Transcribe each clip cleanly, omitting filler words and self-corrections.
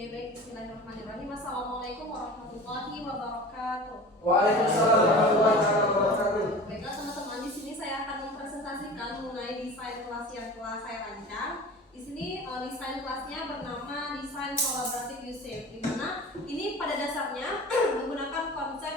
Oke, baik, bismillahirrahmanirrahim. Assalamualaikum warahmatullahi wabarakatuh. Waalaikumsalam warahmatullahi wabarakatuh. Baiklah teman-teman, di sini saya akan mempresentasikan mengenai desain kelas yang telah saya rancang. Di sini desain kelasnya bernama desain kolaboratif USAFE, di mana ini pada dasarnya menggunakan konsep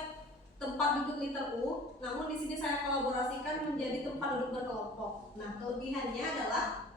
tempat duduk liter U, namun di sini saya kolaborasikan menjadi tempat duduk berkelompok. Nah, kelebihannya adalah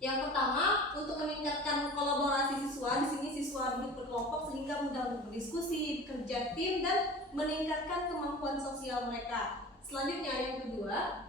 yang pertama, untuk meningkatkan kolaborasi siswa, di sini siswa duduk berkelompok sehingga mudah untuk berdiskusi, bekerja tim, dan meningkatkan kemampuan sosial mereka. Selanjutnya yang kedua,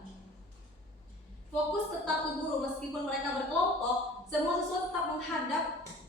fokus tetap ke guru meskipun mereka berkelompok, semua siswa tetap menghadap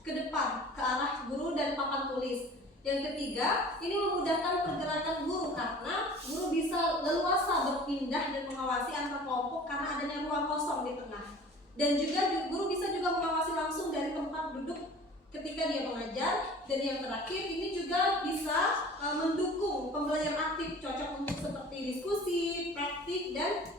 ke depan, ke arah guru dan papan tulis. Yang ketiga, ini memudahkan pergerakan guru karena guru bisa leluasa berpindah dan mengawasi antar kelompok karena adanya ruang kosong di tengah. Dan juga guru bisa juga mengawasi langsung dari tempat duduk ketika dia mengajar. Dan yang terakhir, ini juga bisa mendukung pembelajaran aktif, cocok untuk seperti diskusi, praktik, dan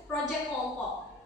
proyek kelompok.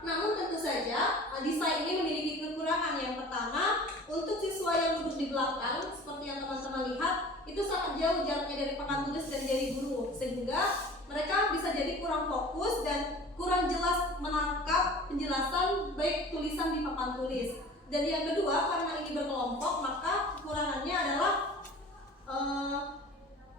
Namun tentu saja desain ini memiliki kekurangan. Yang pertama, untuk siswa yang duduk di belakang, seperti yang teman-teman lihat, itu sangat jauh jaraknya dari papan tulis dan dari guru, sehingga mereka bisa jadi kurang fokus dan kurang jelas menangkap penjelasan baik tulisan di papan tulis. Dan yang kedua, karena ini berkelompok, maka kekurangannya adalah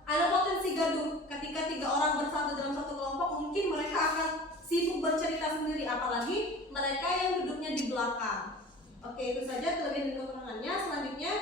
ada potensi gaduh. Ketika 3 orang bersatu dalam satu kelompok, mungkin mereka akan sibuk bercerita sendiri, apalagi mereka yang duduknya di belakang. Oke, itu saja kelebihan dan kekurangannya. Selanjutnya,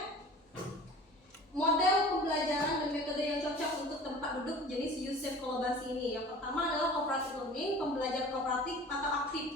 model pembelajaran dan metode yang cocok untuk tempat duduk jenis USAFE kolaborasi ini. Yang pertama adalah cooperative learning, pembelajaran kooperatif atau aktif.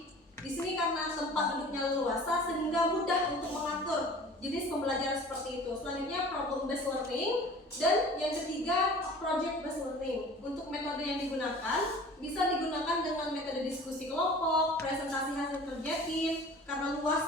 Di sini karena tempat duduknya leluasa sehingga mudah untuk mengatur jenis pembelajaran seperti itu. Selanjutnya problem based learning, dan yang ketiga project based learning. Untuk metode yang digunakan bisa digunakan dengan metode diskusi kelompok, presentasi hasil kerja tim karena luas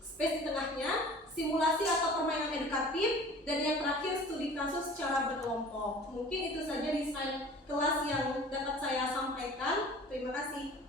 space di tengahnya, simulasi atau permainan edukatif, dan yang terakhir studi kasus secara berkelompok. Mungkin itu saja desain kelas yang dapat saya sampaikan. Terima kasih.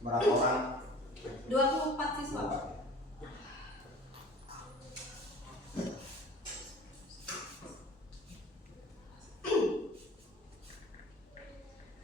Berapa orang? 24 siswa.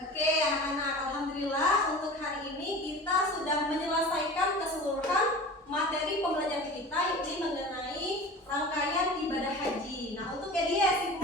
Oke anak-anak, alhamdulillah untuk hari ini kita sudah menyelesaikan keseluruhan materi pembelajaran kita, yakni mengenai rangkaian ibadah haji. Nah, untuk EDS,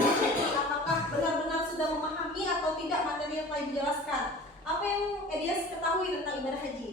apakah benar-benar sudah memahami atau tidak materi yang telah dijelaskan? Apa yang EDS ketahui tentang ibadah haji?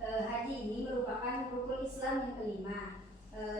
Haji ini merupakan rukun Islam yang kelima,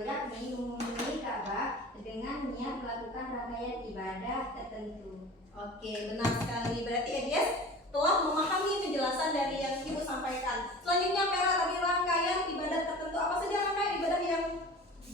yakni mengunjungi Ka'bah dengan niat melakukan rangkaian ibadah tertentu. Oke, benar sekali. Berarti EDS telah memahami penjelasan dari yang Ibu sampaikan. Selanjutnya, Pera, tadi rangkaian ibadah tertentu. Apa saja rangkaian ibadah yang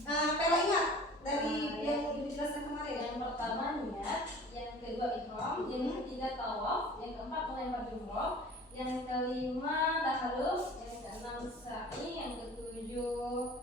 Pera ingat dari yang Ibu jelaskan kemarin? Yang pertama niat, yang kedua ihram, yang ketiga tawaf, yang keempat melempar jumroh, yang kelima tahallul, yang keenam sa'i, yang ketujuh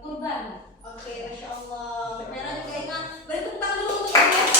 kurban. Oke, Masya Allah. Pera juga ingat. Beri tepuk tangan dulu untuk EDS.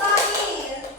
Sa'i,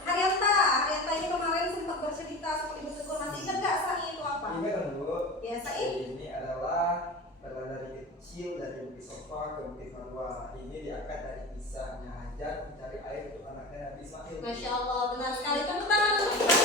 Haryanta ini kemarin sempat bercerita seperti bersyukur. Masih ingat gak Sa'i itu apa? Ingat kan Bu? Ya, Sa'i. Ini adalah dari kecil dari Bukit Sofa ke Bukit Marwah. Ini diangkat dari kisahnya Hajar mencari air untuk anaknya Nabi Ismail. Masya Allah, benar sekali. Tepuk tangan untuk kita.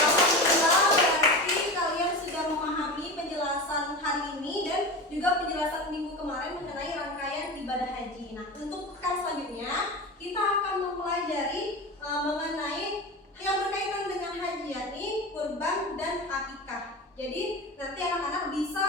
Alhamdulillah, berarti kalian sudah memahami penjelasan hari ini dan juga penjelasan minggu kemarin mengenai rangkaian ibadah haji. Nah, untuk pekan selanjutnya kita akan mempelajari mengenai yang berkaitan dengan haji, yakni kurban dan akikah. Jadi nanti anak-anak bisa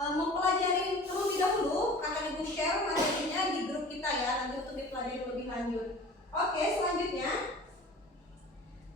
mempelajari terlebih dahulu, akan Ibu share materinya di grup kita ya, nanti untuk dipelajari lebih lanjut. Oke, selanjutnya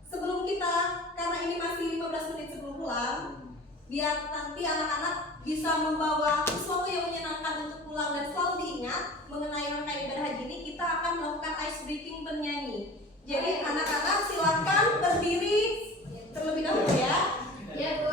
sebelum kita, karena ini masih 15 menit sebelum pulang, biar nanti anak-anak bisa membawa sesuatu yang menyenangkan untuk pulang dan selalu diingat mengenai rangkaian ibadah haji ini, kita akan melakukan ice breaking bernyanyi. Jadi anak-anak silakan berdiri terlebih dahulu ya. Ya Bu.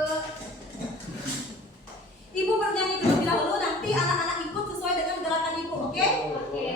Ibu bernyanyi terlebih dahulu, nanti anak-anak ikut sesuai dengan gerakan Ibu, oke? Oke.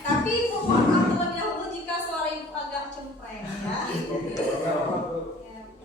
Tapi Ibu mohon maaf terlebih dahulu jika suara Ibu agak cempreng ya.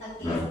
Oke.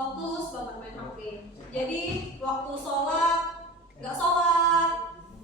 waktu banget main HP. Jadi waktu sholat nggak sholat,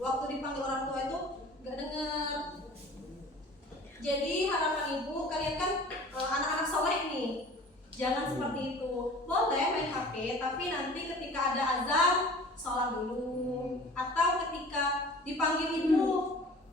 waktu dipanggil orang tua itu nggak dengar. Jadi harapan ibu, kalian kan anak-anak soleh nih, jangan seperti itu. Boleh main HP, tapi nanti ketika ada azan sholat dulu, atau ketika dipanggil ibu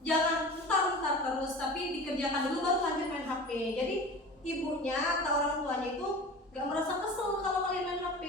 jangan entar terus, tapi dikerjakan dulu baru lanjut main HP. Jadi ibunya atau orang tuanya itu gak merasa kesel kalau kalian main HP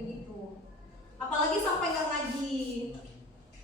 begitu. Apalagi sampai gak ngaji,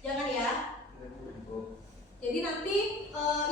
jangan ya. Jadi nanti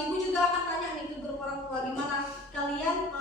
ibu juga akan tanya nih ke grup orang tua, gimana kalian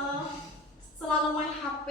selalu main HP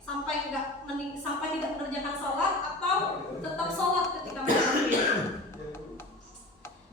sampai tidak mengerjakan sholat atau tetap sholat ketika main HP.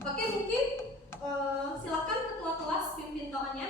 Oke, mungkin silakan ketua kelas pimpin doanya.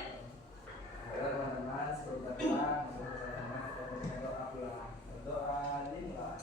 Teman-teman, sebelum datang, doa pulang. Doa dimulai.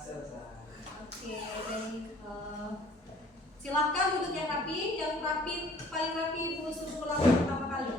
Selesai. Oke, dan silakan duduk yang rapi, paling rapi ibu suruh ulang pertama kali.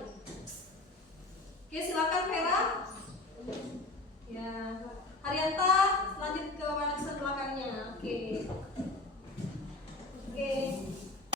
Oke, silakan Vera.